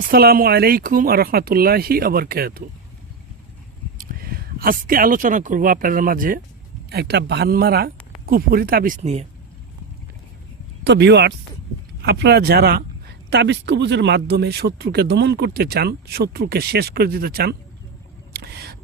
আসসালামু আলাইকুম আরহামতুল্লাহি আবরকাতু। আজকে আলোচনা করব আপনাদের মাঝে একটা ভানমারা কুফরি তাবিজ নিয়ে। তো ভিউয়ার্স, আপনারা যারা তাবিজ কবুজের মাধ্যমে শত্রুকে দমন করতে চান, শত্রুকে শেষ করে দিতে চান,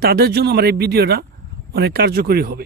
তাদের জন্য আমার এই ভিডিওটা অনেক কার্যকরী হবে।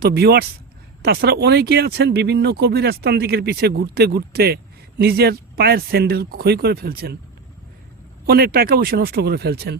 তো ভিউয়ার্স, তাছাড়া অনেকেই আছেন বিভিন্ন কবিরাজ তান্ত্রিকের পিছে ঘুরতে ঘুরতে নিজের পায়ের স্যান্ডেল ক্ষয় করে ফেলছেন, অনেক টাকা পয়সা নষ্ট করে ফেলছেন,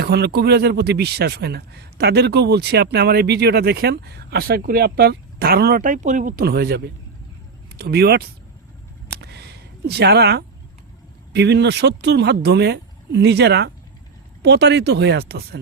এখন আর কবিরাজের প্রতি বিশ্বাস হয় না। তাদেরকেও বলছি, আপনি আমার এই ভিডিওটা দেখেন, আশা করি আপনার ধারণাটাই পরিবর্তন হয়ে যাবে। তো ভিউয়ার্স, যারা বিভিন্ন শত্রুর মাধ্যমে নিজেরা প্রতারিত হয়ে আসতেছেন,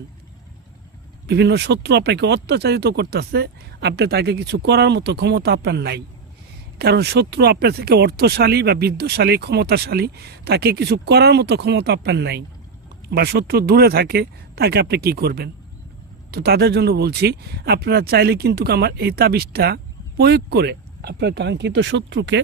বিভিন্ন শত্রু আপনাকে অত্যাচারিত করতেছে, আপনি তাকে কিছু করার মতো ক্ষমতা আপনার নাই। কারণ শত্রু আপনার থেকে অর্থশালী বা বিদ্যশালী, ক্ষমতাশালী, তাকে কিছু করার মতো ক্ষমতা আপনার নাই। বা শত্রু দূরে থাকে, তাকে আপনি কি করবেন? তো তাদের জন্য বলছি, আপনারা চাইলে কিন্তু আমার এই তাবিজটা প্রয়োগ করে আপনার কাঙ্ক্ষিত শত্রুকে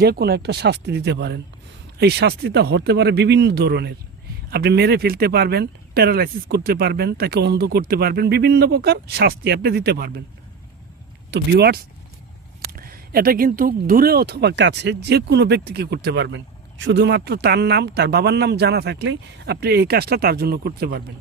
যে কোনো একটা শাস্তি দিতে পারেন। এই শাস্তিটা হতে পারে বিভিন্ন ধরনের। আপনি মেরে ফেলতে পারবেন, প্যারালাইসিস করতে পারবেন, তাকে অন্ধ করতে পারবেন, বিভিন্ন প্রকার শাস্তি আপনি দিতে পারবেন। তো ভিউয়ার্স, এটা কিন্তু দূরে অথবা কাছে যে কোনো ব্যক্তিকে করতে পারবেন। শুধুমাত্র তার নাম, তার বাবার নাম জানা থাকলেই আপনি এই কাজটা তার জন্য করতে পারবেন।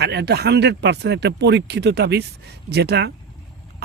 আর এটা 100% একটা পরীক্ষিত তাবিজ, যেটা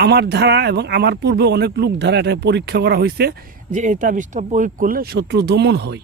আমার ধারা এবং আমার পূর্বে অনেক লোক ধারা এটা পরীক্ষা করা হয়েছে যে এই তাবিজটা প্রয়োগ করলে শত্রু দমন হয়।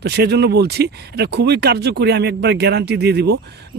তো সেজন্য বলছি, এটা খুবই কার্যকরী। আমি একবার গ্যারান্টি দিয়ে দিব,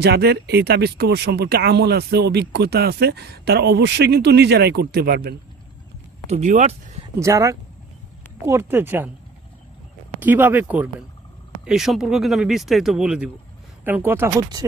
যাদের এই তাবিজ কবর সম্পর্কে আমল আছে, অভিজ্ঞতা আছে, তারা অবশ্যই কিন্তু নিজেরাই করতে পারবেন। তো ভিউয়ার্স, যারা করতে চান কিভাবে করবেন এই সম্পর্কে কিন্তু আমি বিস্তারিত বলে দিব। কারণ কথা হচ্ছে,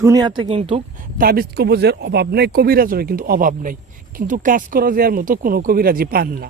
দুনিয়াতে কিন্তু তাবিজ কবজের অভাব নাই, কবিরাজের কিন্তু অভাব নাই, কিন্তু কাজ করা যাওয়ার মতো কোনো কবিরাজি পান না।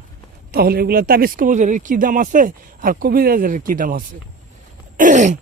তাহলে এগুলো তাবিজ কবজের কী দাম আছে আর কবিরাজের কী দাম আছে?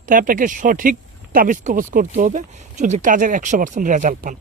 তাই আপনাকে সঠিক তাবিজ কবজ করতে হবে যদি কাজের 100% রেজাল্ট পান।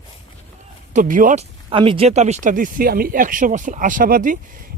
তো ভিউয়ার্স, আমি যে তাবিজটা দিচ্ছি আমি 100% আশাবাদী,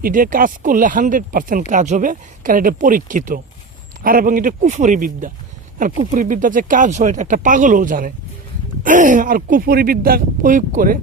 এটা কাজ করলে 100% কাজ হবে, কারণ এটা পরীক্ষিত। আর এবং এটা কুফরি বিদ্যা। আর কুফরি বিদ্যা যে কাজ হয় এটা একটা পাগলও জানে। আর কুফরি বিদ্যা প্রয়োগ করে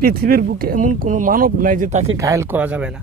পৃথিবীর বুকে এমন কোনো মানব নাই যে তাকে ঘায়েল করা যাবে না,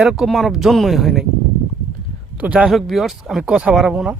এরকম মানব জন্মই হয় নাই। তো যাই হোক ভিউয়ার্স, আমি কথা বাড়াবো না।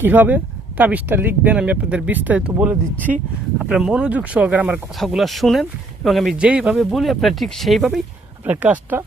কীভাবে তাবিজটা লিখবেন আমি আপনাদের বিস্তারিত বলে দিচ্ছি। আপনার মনোযোগ সহকারে আমার কথাগুলো শুনেন এবং আমি যেইভাবে বলি আপনার ঠিক সেইভাবেই আপনার কাজটা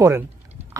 করেন।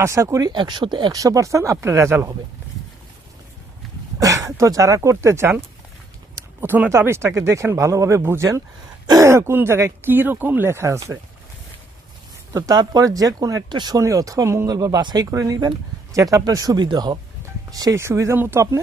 আশা করি 100তে 100% আপনার রেজাল্ট হবে। তো যারা করতে চান, প্রথমে তাবিজটাকে দেখেন, ভালোভাবে বুঝেন কোন জায়গায় কী রকম লেখা আছে। তো তারপরে যে কোনো একটা শনি অথবা মঙ্গলবার বাছাই করে নেবেন, যেটা আপনার সুবিধা হোক। সেই সুবিধা মতো আপনি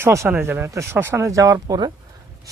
শ্মশানে যাবেন। একটা শ্মশানে যাওয়ার পরে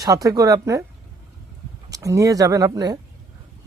সাথে করে আপনি নিয়ে যাবেন আপনি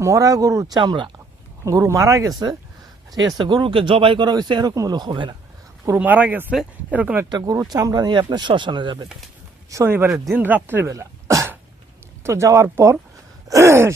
মরা গরুর চামড়া। গরু মারা গেছে, ঠিক আছে, গরুকে জবাই করা হয়েছে এরকম হলে হবে না, গরু মারা গেছে এরকম একটা গরুর চামড়া নিয়ে আপনি শ্মশানে যাবেন শনিবারের দিন রাত্রিবেলা। তো যাওয়ার পর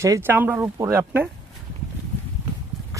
সেই চামড়ার উপরে আপনি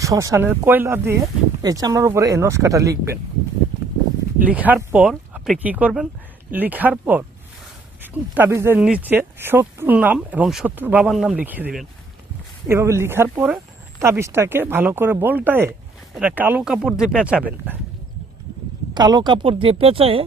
শ্মশানের কয়লা দিয়ে এই চামড়ার উপরে এই নস্কাটা লিখবেন। লিখার পর আপনি কি করবেন? লিখার পর তাবিজের নিচে শত্রুর নাম এবং শত্রুর বাবার নাম লিখিয়ে দিবেন। এভাবে লিখার পরে তাবিজটাকে ভালো করে বলটায়ে এটা কালো কাপড় দিয়ে পেঁচাবেন। কালো কাপড় দিয়ে পেঁচায়ে,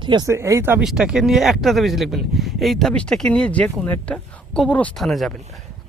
ঠিক আছে, এই তাবিজটাকে নিয়ে একটা তাবিজ লিখবেন। এই তাবিজটাকে নিয়ে যে কোনো একটা কবরস্থানে যাবেন।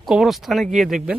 কবরস্থানে গিয়ে দেখবেন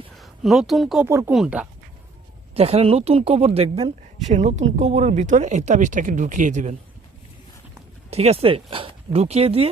নতুন কবর কোনটা, যেখানে নতুন কবর দেখবেন সেই নতুন কবরের ভিতরে এই তাবিজটাকে ঢুকিয়ে দিবেন। ঠিক আছে, ঢুকিয়ে দিয়ে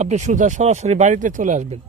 আপনি সোজা সরাসরি বাড়িতে চলে আসবেন।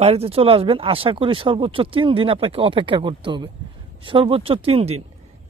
বাড়িতে চলে আসবেন, আশা করি সর্বোচ্চ 3 দিন আপনাকে অপেক্ষা করতে হবে। সর্বোচ্চ 3 দিন,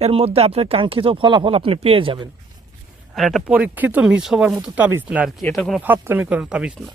এর মধ্যে আপনার কাঙ্ক্ষিত ফলাফল আপনি পেয়ে যাবেন। আর এটা পরীক্ষিত মিস হওয়ার মতো তাবিজ না আর কি, এটা কোনো ফাত্রামি করার তাবিজ না।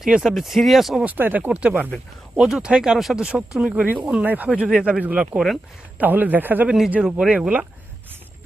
ঠিক আছে, আপনি সিরিয়াস অবস্থায় এটা করতে পারবেন। অযথায় কারোর সাথে শত্রুমি করি অন্যায়ভাবে যদি এই তাবিজগুলো করেন, তাহলে দেখা যাবে নিজের উপরে এগুলা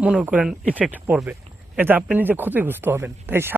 মনে করেন ইফেক্ট পড়বে, এতে আপনি নিজে ক্ষতিগ্রস্ত হবেন। তাই